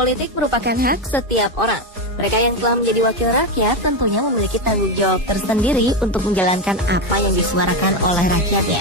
politik merupakan hak setiap orang. Mereka yang telah menjadi wakil rakyat tentunya memiliki tanggung jawab tersendiri untuk menjalankan apa yang disuarakan oleh rakyatnya.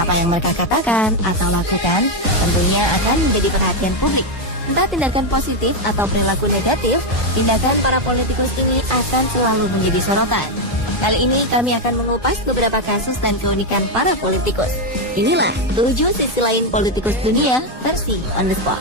Apa yang mereka katakan atau lakukan tentunya akan menjadi perhatian publik. Entah tindakan positif atau perilaku negatif, tindakan para politikus ini akan selalu menjadi sorotan. Kali ini kami akan mengupas beberapa kasus dan keunikan para politikus. Inilah 7 sisi lain politikus dunia versi On The Spot.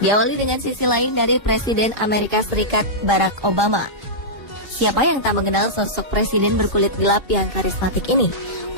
Diawali dengan sisi lain dari Presiden Amerika Serikat Barack Obama. Siapa yang tak mengenal sosok presiden berkulit gelap yang karismatik ini?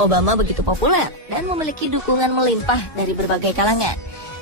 Obama begitu populer dan memiliki dukungan melimpah dari berbagai kalangan.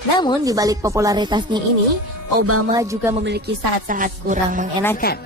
Namun di balik popularitasnya ini, Obama juga memiliki saat-saat kurang mengenakan.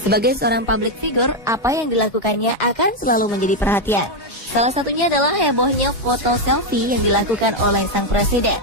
Sebagai seorang public figure, apa yang dilakukannya akan selalu menjadi perhatian. Salah satunya adalah hebohnya foto selfie yang dilakukan oleh sang presiden.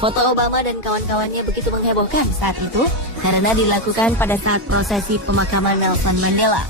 Foto Obama dan kawan-kawannya begitu menghebohkan saat itu karena dilakukan pada saat prosesi pemakaman Nelson Mandela.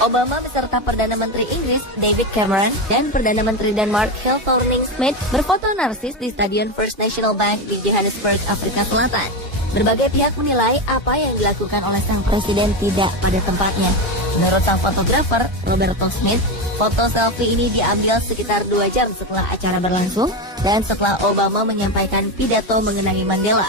Obama beserta Perdana Menteri Inggris David Cameron dan Perdana Menteri Denmark Helle Thorning-Schmidt berfoto narsis di Stadion First National Bank di Johannesburg, Afrika Selatan. Berbagai pihak menilai apa yang dilakukan oleh sang presiden tidak pada tempatnya. Menurut sang fotografer Roberto Smith, foto selfie ini diambil sekitar 2 jam setelah acara berlangsung dan setelah Obama menyampaikan pidato mengenai Mandela.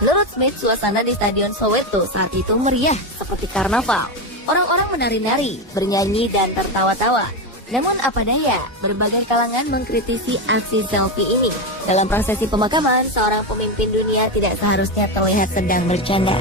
Menurut Smith, suasana di Stadion Soweto saat itu meriah seperti karnaval. Orang-orang menari-nari, bernyanyi dan tertawa-tawa. Namun apa daya, berbagai kalangan mengkritisi aksi selfie ini. Dalam prosesi pemakaman, seorang pemimpin dunia tidak seharusnya terlihat sedang bercanda.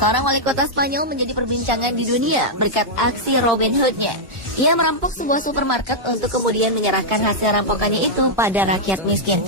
Seorang wali kota Spanyol menjadi perbincangan di dunia berkat aksi Robin Hood-nya. Ia merampok sebuah supermarket untuk kemudian menyerahkan hasil rampokannya itu pada rakyat miskin.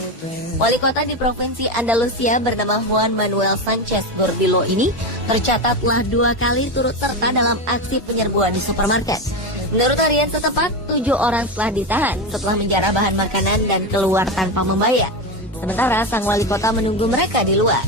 Wali kota di provinsi Andalusia bernama Juan Manuel Sánchez Gordillo ini tercatat telah 2 kali turut serta dalam aksi penyerbuan di supermarket. Menurut harian setempat, 7 orang telah ditahan setelah menjarah bahan makanan dan keluar tanpa membayar. Sementara sang wali kota menunggu mereka di luar.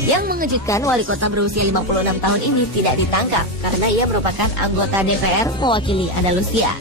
Yang mengejutkan, wali kota berusia 56 tahun ini tidak ditangkap karena ia merupakan anggota DPR mewakili Andalusia.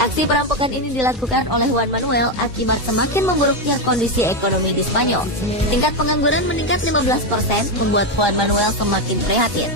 Aksi perampokan ini dilakukan oleh Juan Manuel akibat semakin memburuknya kondisi ekonomi di Spanyol. Tingkat pengangguran meningkat 15% membuat Juan Manuel semakin prihatin.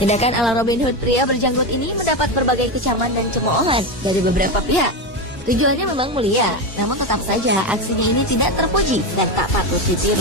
Tindakan ala Robin Hood pria berjanggut ini mendapat berbagai kecaman dan cemoohan dari beberapa pihak. Tujuannya memang mulia, namun tetap saja aksinya ini tidak terpuji dan tak patut ditiru.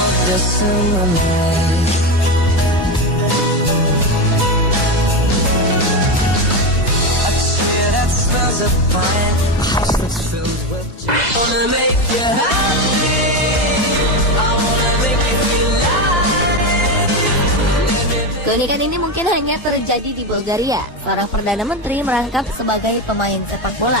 Keunikan ini mungkin hanya terjadi di Bulgaria. Seorang Perdana Menteri merangkap sebagai pemain sepak bola.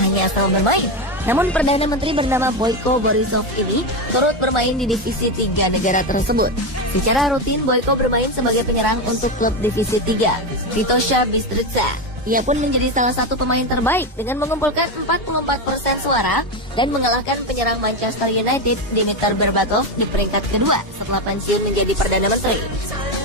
Hanya asal bermain. Namun Perdana Menteri bernama Boyko Borisov ini turut bermain di divisi 3 negara tersebut. Secara rutin Boyko bermain sebagai penyerang untuk klub divisi 3, Vitosha Bistrica. Ia pun menjadi salah satu pemain terbaik dengan mengumpulkan 44% suara dan mengalahkan penyerang Manchester United Dimitar Berbatov di peringkat kedua setelah pensiun menjadi Perdana Menteri.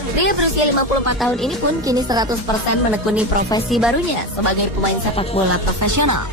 Pria berusia 54 tahun ini pun kini 100% menekuni profesi barunya sebagai pemain sepak bola profesional.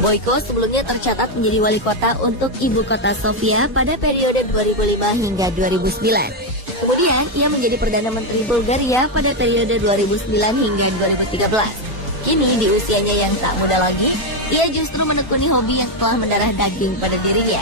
Boyko sebelumnya tercatat menjadi wali kota untuk ibu kota Sofia pada periode 2005 hingga 2009. Kemudian ia menjadi Perdana Menteri Bulgaria pada periode 2009 hingga 2013. Kini di usianya yang tak muda lagi, ia justru menekuni hobi yang telah mendarah daging pada dirinya.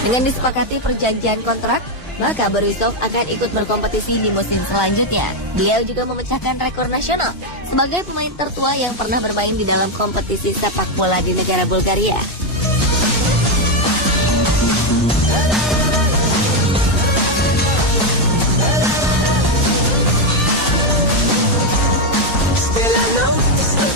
Dengan disepakati perjanjian kontrak, maka Borisov akan ikut berkompetisi di musim selanjutnya. Dia juga memecahkan rekor nasional sebagai pemain tertua yang pernah bermain di dalam kompetisi sepak bola di negara Bulgaria.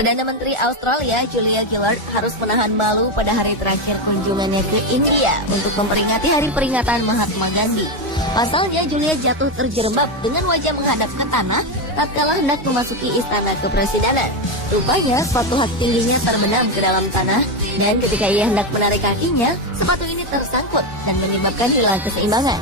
Perdana Menteri Australia Julia Gillard harus menahan malu pada hari terakhir kunjungannya ke India untuk memperingati hari peringatan Mahatma Gandhi. Pasalnya Julia jatuh terjerembab dengan wajah menghadap ke tanah tatkala hendak memasuki istana kepresidenan. Rupanya sepatu hak tingginya terbenam ke dalam tanah dan ketika ia hendak menarik kakinya, sepatu ini tersangkut dan menyebabkan hilang keseimbangan.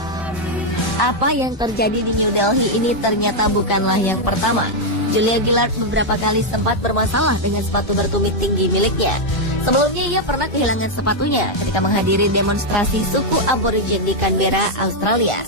Apa yang terjadi di New Delhi ini ternyata bukanlah yang pertama. Julia Gillard beberapa kali sempat bermasalah dengan sepatu bertumit tinggi miliknya. Sebelumnya ia pernah kehilangan sepatunya ketika menghadiri demonstrasi suku Aborigin di Canberra, Australia.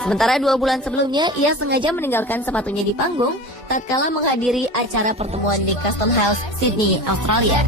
Sementara 2 bulan sebelumnya, ia sengaja meninggalkan sepatunya di panggung tatkala menghadiri acara pertemuan di Custom House, Sydney, Australia.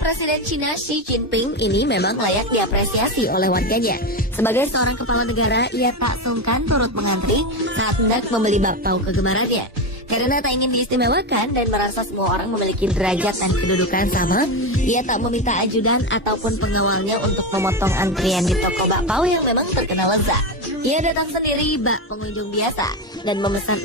Presiden Cina Xi Jinping ini memang layak diapresiasi oleh warganya. Sebagai seorang kepala negara, ia tak sungkan turut mengantri saat hendak membeli bakpao kegemarannya. Karena tak ingin diistimewakan dan merasa semua orang memiliki derajat dan kedudukan sama, ia tak meminta ajudan ataupun pengawalnya untuk memotong antrian di toko bakpao yang memang terkenal lezat. Ia datang sendiri bak pengunjung biasa dan memesan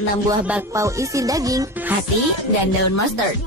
6 buah bakpao isi daging, hati, dan daun mustard.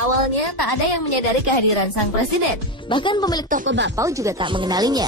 Awalnya tak ada yang menyadari kehadiran sang presiden, bahkan pemilik toko bakpao juga tak mengenalinya.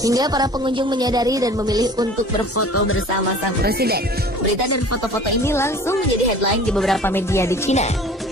Hingga para pengunjung menyadari dan memilih untuk berfoto bersama sang presiden. Berita dan foto-foto ini langsung menjadi headline di beberapa media di Cina.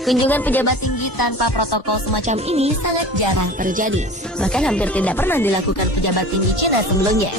Kunjungan pejabat tinggi tanpa protokol semacam ini sangat jarang terjadi, bahkan hampir tidak pernah dilakukan pejabat tinggi Cina sebelumnya.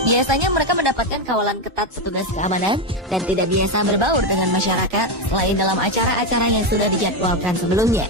Biasanya mereka mendapatkan kawalan ketat petugas keamanan dan tidak biasa berbaur dengan masyarakat selain dalam acara-acara yang sudah dijadwalkan sebelumnya.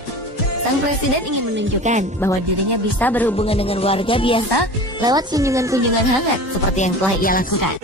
Sang presiden ingin menunjukkan bahwa dirinya bisa berhubungan dengan warga biasa lewat kunjungan-kunjungan hangat seperti yang telah ia lakukan.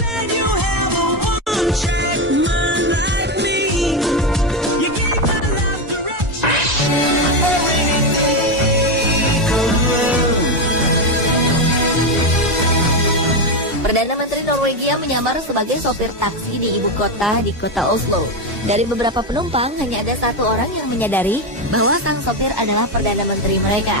Perdana Menteri Norwegia menyamar sebagai sopir taksi di ibu kota di kota Oslo. Dari beberapa penumpang, hanya ada 1 orang yang menyadari bahwa sang sopir adalah Perdana Menteri mereka.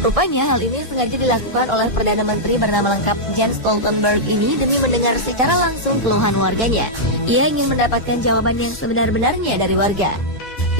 Rupanya hal ini sengaja dilakukan oleh Perdana Menteri bernama lengkap Jens Stoltenberg ini demi mendengar secara langsung keluhan warganya. Ia ingin mendapatkan jawaban yang sebenar-benarnya dari warga.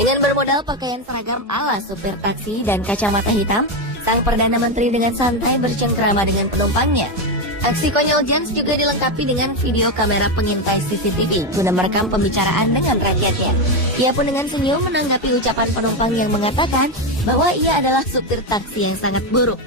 Dengan bermodal pakaian seragam ala supir taksi dan kacamata hitam, sang Perdana Menteri dengan santai bercengkrama dengan penumpangnya. Aksi konyol Jens juga dilengkapi dengan video kamera pengintai CCTV guna merekam pembicaraan dengan rakyatnya. Ia pun dengan senyum menanggapi ucapan penumpang yang mengatakan bahwa ia adalah supir taksi yang sangat buruk.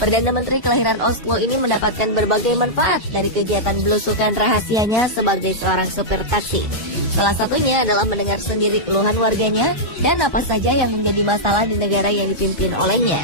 Perdana Menteri kelahiran Oslo ini mendapatkan berbagai manfaat dari kegiatan belusukan rahasianya sebagai seorang supir taksi. Salah satunya adalah mendengar sendiri keluhan warganya dan apa saja yang menjadi masalah di negara yang dipimpin olehnya.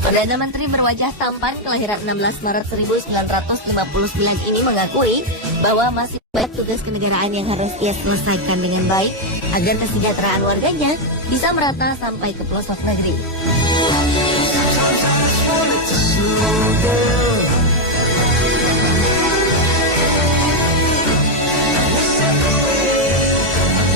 Perdana Menteri berwajah tampan kelahiran 16 Maret 1959 ini mengakui bahwa masih banyak tugas kenegaraan yang harus ia selesaikan dengan baik agar kesejahteraan warganya bisa merata sampai ke pelosok negeri.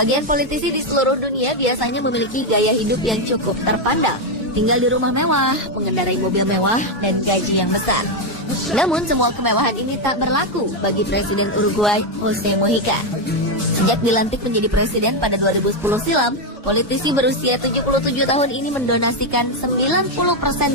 Sebagian politisi di seluruh dunia biasanya memiliki gaya hidup yang cukup terpandang, tinggal di rumah mewah, mengendarai mobil mewah, dan gaji yang besar. Namun semua kemewahan ini tak berlaku bagi Presiden Uruguay Jose Mujica. Sejak dilantik menjadi presiden pada 2010 silam, politisi berusia 77 tahun ini mendonasikan 90%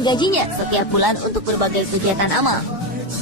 gajinya setiap bulan untuk berbagai kegiatan amal.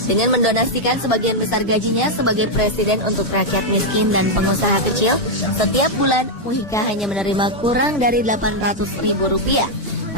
Dengan mendonasikan sebagian besar gajinya sebagai presiden untuk rakyat miskin dan pengusaha kecil, setiap bulan Mujica hanya menerima kurang dari Rp800.000.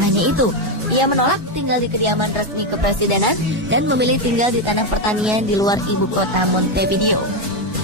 Hanya itu, ia menolak tinggal di kediaman resmi kepresidenan dan memilih tinggal di tanah pertanian di luar ibu kota Montevideo.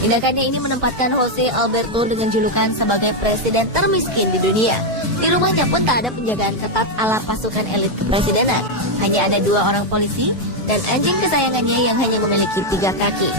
Tindakannya ini menempatkan Jose Alberto dengan julukan sebagai presiden termiskin di dunia. Di rumahnya pun tak ada penjagaan ketat ala pasukan elit kepresidenan. Hanya ada 2 orang polisi dan anjing kesayangannya yang hanya memiliki 3 kaki.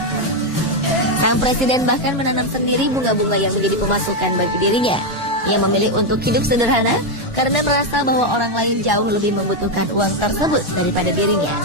Sang presiden bahkan menanam sendiri bunga-bunga yang menjadi pemasukan bagi dirinya. Ia memilih untuk hidup sederhana karena merasa bahwa orang lain jauh lebih membutuhkan uang tersebut daripada dirinya.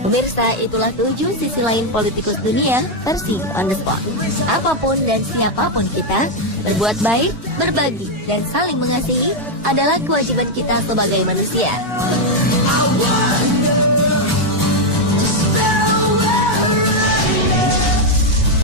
Pemirsa, itulah 7 sisi lain politikus dunia versi On The Spot. Apapun dan siapapun kita, berbuat baik, berbagi, dan saling mengasihi adalah kewajiban kita sebagai manusia.